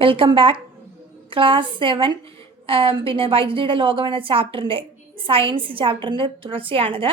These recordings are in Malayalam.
Welcome back. ക്ലാസ് 7 പിന്നെ വൈദ്യുതിയുടെ ലോകം എന്ന ചാപ്റ്ററിൻ്റെ സയൻസ് ചാപ്റ്ററിൻ്റെ തുടർച്ചയാണിത്.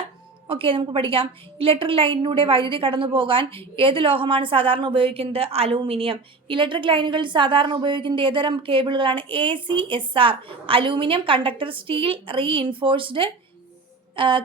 ഓക്കെ, നമുക്ക് പഠിക്കാം. ഇലക്ട്രിക് ലൈനിലൂടെ വൈദ്യുതി കടന്നു പോകാൻ ഏത് ലോഹമാണ് സാധാരണ ഉപയോഗിക്കുന്നത്? അലൂമിനിയം. ഇലക്ട്രിക് ലൈനുകളിൽ സാധാരണ ഉപയോഗിക്കുന്നത് ഏതരം കേബിളുകളാണ്? ACSR, aluminium conductor steel reinforced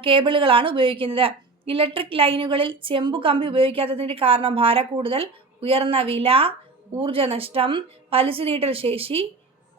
കേബിളുകളാണ് ഉപയോഗിക്കുന്നത്. ഇലക്ട്രിക് ലൈനുകളിൽ ചെമ്പു കമ്പി ഉപയോഗിക്കാത്തതിൻ്റെ കാരണം ഭാരക്കൂടുതൽ, ഉയർന്ന വില, ഊർജ്ജനഷ്ടം, വലിച്ചുനീട്ടൽ ശേഷി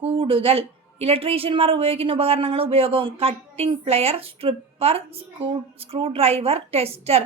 കൂടുതൽ. ഇലക്ട്രീഷ്യന്മാർ ഉപയോഗിക്കുന്ന ഉപകരണങ്ങളും ഉപയോഗവും: cutting player, stripper, screw driver, tester.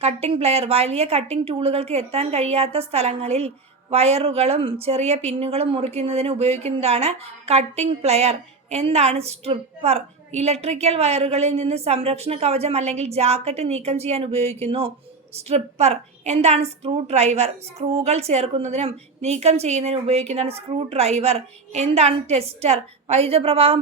Cutting player വലിയ കട്ടിംഗ് ടൂളുകൾക്ക് എത്താൻ കഴിയാത്ത സ്ഥലങ്ങളിൽ വയറുകളും ചെറിയ പിന്നുകളും മുറിക്കുന്നതിന് ഉപയോഗിക്കുന്നതാണ് കട്ടിംഗ് പ്ലെയർ. എന്താണ് സ്ട്രിപ്പർ? ഇലക്ട്രിക്കൽ വയറുകളിൽ നിന്ന് സംരക്ഷണ കവചം അല്ലെങ്കിൽ ജാക്കറ്റ് നീക്കം ചെയ്യാൻ ഉപയോഗിക്കുന്നു. സ്ട്രിപ്പർ. എന്താണ് സ്ക്രൂ ഡ്രൈവർ? സ്ക്രൂകൾ ചേർക്കുന്നതിനും നീക്കം ചെയ്യുന്നതിനും ഉപയോഗിക്കുന്നതാണ് സ്ക്രൂ ഡ്രൈവർ. എന്താണ് ടെസ്റ്റർ? വൈദ്യുത പ്രവാഹം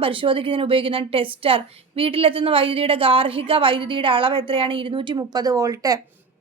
പരിശോധിക്കുന്നതിന് ഉപയോഗിക്കുന്നതാണ് ടെസ്റ്റർ. വീട്ടിലെത്തുന്ന വൈദ്യുതിയുടെ ഗാർഹിക വൈദ്യുതിയുടെ അളവ് എത്രയാണ്? 230 വോൾട്ട്.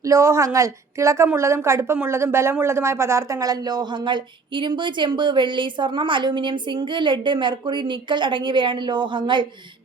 ലോഹങ്ങൾ. തിളക്കമുള്ളതും കടുപ്പമുള്ളതും ബലമുള്ളതുമായ പദാർത്ഥങ്ങളാണ് ലോഹങ്ങൾ. ഇരുമ്പ്, ചെമ്പ്, വെള്ളി, സ്വർണം, aluminium, zinc, lead, mercury, nickel അടങ്ങിയവയാണ് ലോഹങ്ങൾ.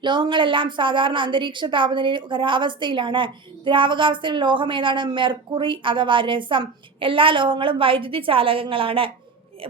ലോഹങ്ങളെല്ലാം സാധാരണ അന്തരീക്ഷ താപനിലയിൽ ഖരാവസ്ഥയിലാണ്. ദ്രാവകാവസ്ഥയിൽ ലോഹം ഏതാണ്? മെർക്കുറി അഥവാ രസം. എല്ലാ ലോഹങ്ങളും വൈദ്യുതി ചാലകങ്ങളാണ്.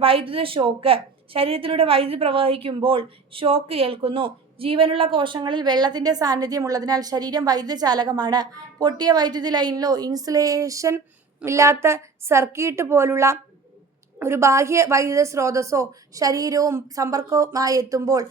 വൈദ്യുത ഷോക്ക്. ശരീരത്തിലൂടെ വൈദ്യുതി പ്രവഹിക്കുമ്പോൾ ഷോക്ക് ഏൽക്കുന്നു. ജീവനുള്ള കോശങ്ങളിൽ വെള്ളത്തിന്റെ സാന്നിധ്യം ഉള്ളതിനാൽ ശരീരം വൈദ്യുത ചാലകമാണ്. പൊട്ടിയ വൈദ്യുതി ലൈനിലോ ഇൻസുലേഷൻ ഇല്ലാത്ത സർക്യൂട്ട് പോലുള്ള ഒരു ബാഹ്യ വൈദ്യുത സ്രോതസ്സോ ശരീരവും സമ്പർക്കവുമായി എത്തുമ്പോൾ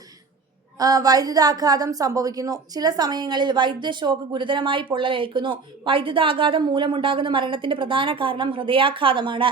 വൈദ്യുതാഘാതം സംഭവിക്കുന്നു. ചില സമയങ്ങളിൽ വൈദ്യുത ഷോക്ക് ഗുരുതരമായി പൊള്ളലേൽക്കുന്നു. വൈദ്യുതാഘാതം മൂലമുണ്ടാകുന്ന മരണത്തിന്റെ പ്രധാന കാരണം ഹൃദയാഘാതമാണ്.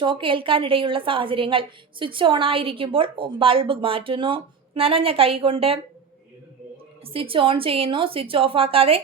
ഷോക്ക് ഏൽക്കാനിടയുള്ള സാഹചര്യങ്ങൾ: സ്വിച്ച് ഓണായിരിക്കുമ്പോൾ ബൾബ് മാറ്റുന്നു, നനഞ്ഞ കൈകൊണ്ട് സ്വിച്ച് ഓൺ ചെയ്യുന്നു, സ്വിച്ച് ഓഫാക്കാതെ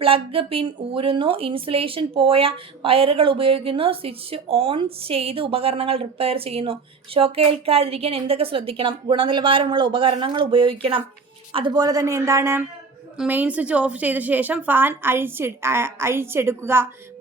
പ്ലഗ് പിൻ ഊരുന്നു, ഇൻസുലേഷൻ പോയ വയറുകൾ ഉപയോഗിക്കുന്നു, സ്വിച്ച് ഓൺ ചെയ്ത് ഉപകരണങ്ങൾ റിപ്പയർ ചെയ്യുന്നു. ഷോക്ക് ഏൽക്കാതിരിക്കാൻ എന്തൊക്കെ ശ്രദ്ധിക്കണം? ഗുണനിലവാരമുള്ള ഉപകരണങ്ങൾ ഉപയോഗിക്കണം. അതുപോലെ തന്നെ എന്താണ്? മെയിൻ സ്വിച്ച് ഓഫ് ചെയ്ത ശേഷം ഫാൻ അഴിച്ചെടുക്കുക.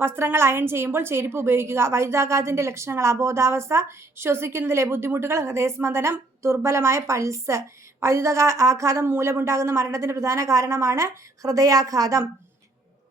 വസ്ത്രങ്ങൾ അയൺ ചെയ്യുമ്പോൾ ചെരുപ്പ് ഉപയോഗിക്കുക. വൈദ്യുതാഘാതത്തിന്റെ ലക്ഷണങ്ങൾ: അബോധാവസ്ഥ, ശ്വസിക്കുന്നതിലെ ബുദ്ധിമുട്ടുകൾ, ഹൃദയസ്പന്ദനം, ദുർബലമായ പൾസ്. വൈദ്യുതാഘാതം മൂലമുണ്ടാകുന്ന മരണത്തിന്റെ പ്രധാന കാരണമാണ് ഹൃദയാഘാതം.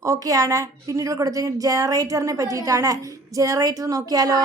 ഓക്കെയാണ്. പിന്നീട് കൊടുത്തിരിക്കുന്നത് ജനറേറ്ററിനെ പറ്റിയിട്ടാണ്. ജനറേറ്റർ നോക്കിയാലോ?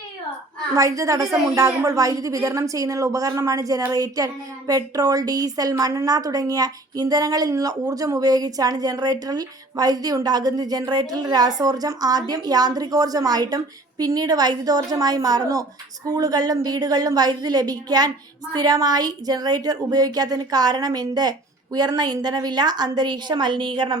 വൈദ്യുത തടസ്സം ഉണ്ടാകുമ്പോൾ വൈദ്യുതി വിതരണം ചെയ്യുന്നതിനുള്ള ഉപകരണമാണ് ജനറേറ്റർ. പെട്രോൾ, ഡീസൽ, മണ്ണെണ്ണ തുടങ്ങിയ ഇന്ധനങ്ങളിൽ നിന്നുള്ള ഊർജ്ജം ഉപയോഗിച്ചാണ് ജനറേറ്ററിൽ വൈദ്യുതി ഉണ്ടാകുന്നത്. ജനറേറ്ററിൽ രാസോർജ്ജം ആദ്യം യാന്ത്രികോർജ്ജമായിട്ടും പിന്നീട് വൈദ്യുതോർജ്ജമായി മാറുന്നു. സ്കൂളുകളിലും വീടുകളിലും വൈദ്യുതി ലഭിക്കാൻ സ്ഥിരമായി ജനറേറ്റർ ഉപയോഗിക്കാത്തതിന് കാരണം എന്ത്? ഉയർന്ന ഇന്ധനവില, അന്തരീക്ഷ മലിനീകരണം.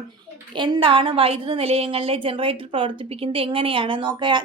എന്താണ് വൈദ്യുത നിലയങ്ങളിലെ ജനറേറ്റർ പ്രവർത്തിപ്പിക്കുന്നത് എങ്ങനെയാണ്?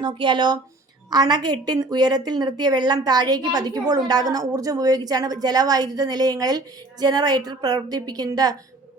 നോക്കിയാലോ? അണകെട്ടി ഉയരത്തിൽ നിർത്തിയ വെള്ളം താഴേക്ക് പതിക്കുമ്പോൾ ഉണ്ടാകുന്ന ഊർജ്ജം ഉപയോഗിച്ചാണ് ജലവൈദ്യുത നിലയങ്ങളിൽ ജനറേറ്റർ പ്രവർത്തിപ്പിക്കുന്നത്.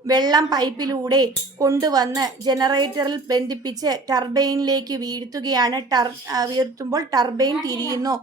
വെള്ളം പൈപ്പിലൂടെ കൊണ്ടുവന്ന് ജനറേറ്ററിൽ ബന്ധിപ്പിച്ച് ടർബൈനിലേക്ക് വീഴ്ത്തുമ്പോൾ ടർബൈൻ തിരിയുന്നു.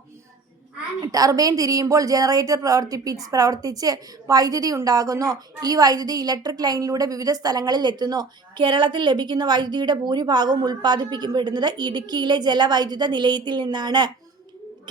ടർബൈൻ തിരിയുമ്പോൾ ജനറേറ്റർ പ്രവർത്തിച്ച് വൈദ്യുതി ഉണ്ടാകുന്നു. ഈ വൈദ്യുതി ഇലക്ട്രിക് ലൈനിലൂടെ വിവിധ സ്ഥലങ്ങളിൽ എത്തുന്നു. കേരളത്തിൽ ലഭിക്കുന്ന വൈദ്യുതിയുടെ ഭൂരിഭാഗവും ഉൽപ്പാദിപ്പിക്കപ്പെടുന്നത് ഇടുക്കിയിലെ ജലവൈദ്യുത നിലയത്തിൽ നിന്നാണ്.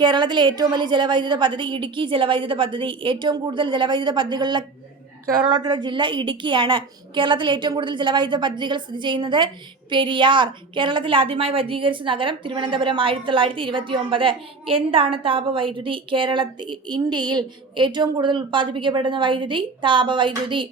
കേരളത്തിലെ ഏറ്റവും വലിയ ജലവൈദ്യുത പദ്ധതി ഇടുക്കി ജലവൈദ്യുത പദ്ധതി. ഏറ്റവും കൂടുതൽ ജലവൈദ്യുത പദ്ധതികളുള്ള കേരളത്തിലെ ജില്ല ഇടുക്കിയാണ്. കേരളത്തിൽ ഏറ്റവും കൂടുതൽ ജലവൈദ്യുത പദ്ധതികൾ സ്ഥിതി ചെയ്യുന്നത് പെരിയാർ. കേരളത്തിൽ ആദ്യമായി വൈദ്യുതീകരിച്ച നഗരം തിരുവനന്തപുരം, 1929. എന്താണ് താപവൈദ്യുതി? ഇന്ത്യയിൽ ഏറ്റവും കൂടുതൽ ഉൽപ്പാദിപ്പിക്കപ്പെടുന്ന വൈദ്യുതി താപവൈദ്യുതി.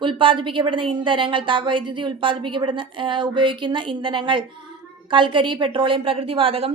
ഉൽപ്പാദിപ്പിക്കപ്പെടുന്ന ഇന്ധനങ്ങൾ: താപവൈദ്യുതി ഉപയോഗിക്കുന്ന ഇന്ധനങ്ങൾ കൽക്കരി, പെട്രോളിയം, പ്രകൃതിവാതകം,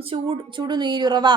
ചുടുനീരുറവ.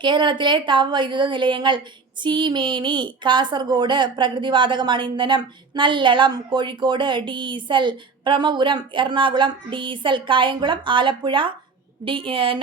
കേരളത്തിലെ താപവൈദ്യുത നിലയങ്ങൾ: ചീമേനി, കാസർഗോഡ് പ്രകൃതിവാതകമാണ് ഇന്ധനം. Nallalam, Kozhikode diesel. Brahmapuram, Ernakulam diesel. Kayamkulam, Alappuzha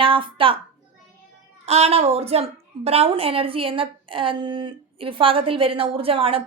naphtha. ആണവോർജം: ബ്രൗൺ എനർജി എന്ന വിഭാഗത്തിൽ വരുന്ന ഊർജ്ജമാണ്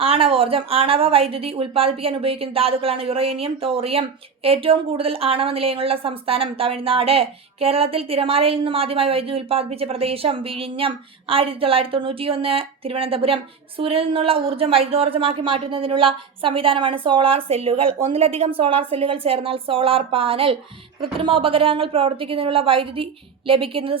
ആണവോർജം. ആണവ വൈദ്യുതി ഉൽപ്പാദിപ്പിക്കാൻ ഉപയോഗിക്കുന്ന ധാതുക്കളാണ് യുറേനിയം, തോറിയം. ഏറ്റവും കൂടുതൽ ആണവ നിലയങ്ങളുള്ള സംസ്ഥാനം തമിഴ്നാട്. കേരളത്തിൽ തിരമാലയിൽ നിന്നും ആദ്യമായി വൈദ്യുതി ഉൽപ്പാദിപ്പിച്ച പ്രദേശം വിഴിഞ്ഞം, 1991. തിരുവനന്തപുരം. സൂര്യനിൽ നിന്നുള്ള ഊർജ്ജം വൈദ്യുതോർജ്ജമാക്കി മാറ്റുന്നതിനുള്ള സംവിധാനമാണ് സോളാർ സെല്ലുകൾ. ഒന്നിലധികം സോളാർ സെല്ലുകൾ ചേർന്നാൽ സോളാർ പാനൽ. കൃത്രിമ ഉപഗ്രഹങ്ങൾ പ്രവർത്തിക്കുന്നതിനുള്ള വൈദ്യുതി ലഭിക്കുന്നത്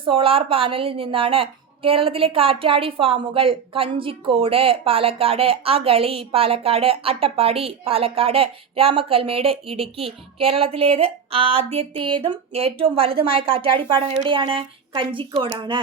സോളാർ പാനലിൽ നിന്നാണ്. കേരളത്തിലെ കാറ്റാടി ഫാമുകൾ കഞ്ചിക്കോട് പാലക്കാട്, അകളി പാലക്കാട്, അട്ടപ്പാടി പാലക്കാട്, രാമക്കൽമേട് ഇടുക്കി. കേരളത്തിലേത് ആദ്യത്തേതും ഏറ്റവും വലുതുമായ കാറ്റാടിപ്പാടം എവിടെയാണ്? കഞ്ചിക്കോടാണ്.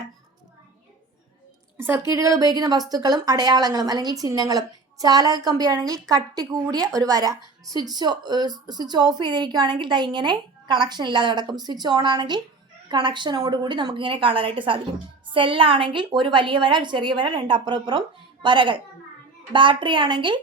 സർക്യൂട്ടുകൾ ഉപയോഗിക്കുന്ന വസ്തുക്കളും അടയാളങ്ങളും അല്ലെങ്കിൽ ചിഹ്നങ്ങളും. ചാലക കമ്പിയാണെങ്കിൽ കട്ടി കൂടിയ ഒരു വര. സ്വിച്ച് ഓഫ് ചെയ്തിരിക്കുകയാണെങ്കിൽ ദാ ഇങ്ങനെ കണക്ഷൻ ഇല്ലാതെ കിടക്കും. സ്വിച്ച് ഓൺ ആണെങ്കിൽ കണക്ഷനോടുകൂടി നമുക്കിങ്ങനെ കാണാനായിട്ട് സാധിക്കും. സെല്ലാണെങ്കിൽ ഒരു വലിയ വര, ഒരു ചെറിയ വര, രണ്ട് അപ്പുറം ഇപ്പുറം വരകൾ. ബാറ്ററി ആണെങ്കിൽ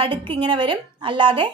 നടുക്ക് ഇങ്ങനെ വരും, അല്ലാതെ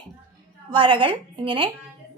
വരകൾ ഇങ്ങനെ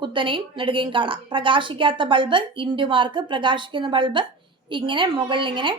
കുത്തനെയും നെടുകയും കാണാം. പ്രകാശിക്കാത്ത ബൾബ് ഇൻഡു മാർക്ക്, പ്രകാശിക്കുന്ന ബൾബ് ഇങ്ങനെ മുകളിൽ ഇങ്ങനെ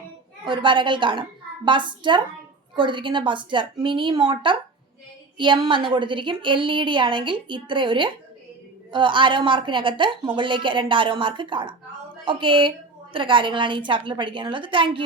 ഒരു വരകൾ കാണാം. ബസ്റ്റർ കൊടുത്തിരിക്കുന്ന ബസ്റ്റർ. മിനി മോട്ടർ എം എന്ന് കൊടുത്തിരിക്കും. LED ആണെങ്കിൽ ഇത്ര ഒരു ആരോ മാർക്കിനകത്ത് മുകളിലേക്ക് 2 ആരോ മാർക്ക് കാണാം. ഓക്കെ, ഇത്ര കാര്യങ്ങളാണ് ഈ ചാപ്റ്ററിൽ പഠിക്കാനുള്ളത്. താങ്ക്